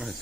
Evet.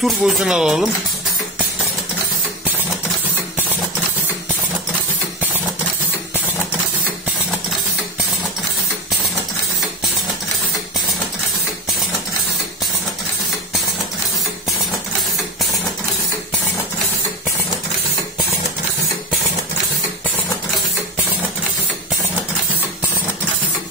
Turbosunu alalım.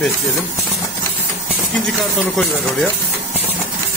Besleyelim. İkinci kartonu koyuver oraya.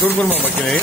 Durdurma makineyi.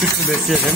Tütsü besleyelim.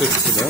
Tütsü de.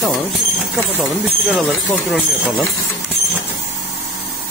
Tamam, kapatalım. Bir sigaraları kontrolünü yapalım.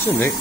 Şimdi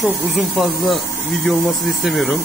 çok uzun fazla video olmasını istemiyorum.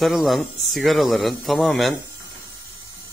Sarılan sigaraların tamamen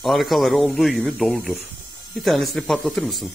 arkaları olduğu gibi doludur. Bir tanesini patlatır mısın?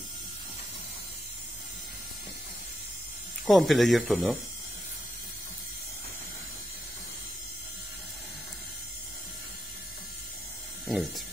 Komple yırt onu. Evet.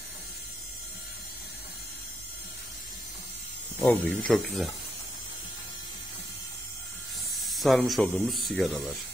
Olduğu gibi çok güzel. Sarmış olduğumuz sigaralar.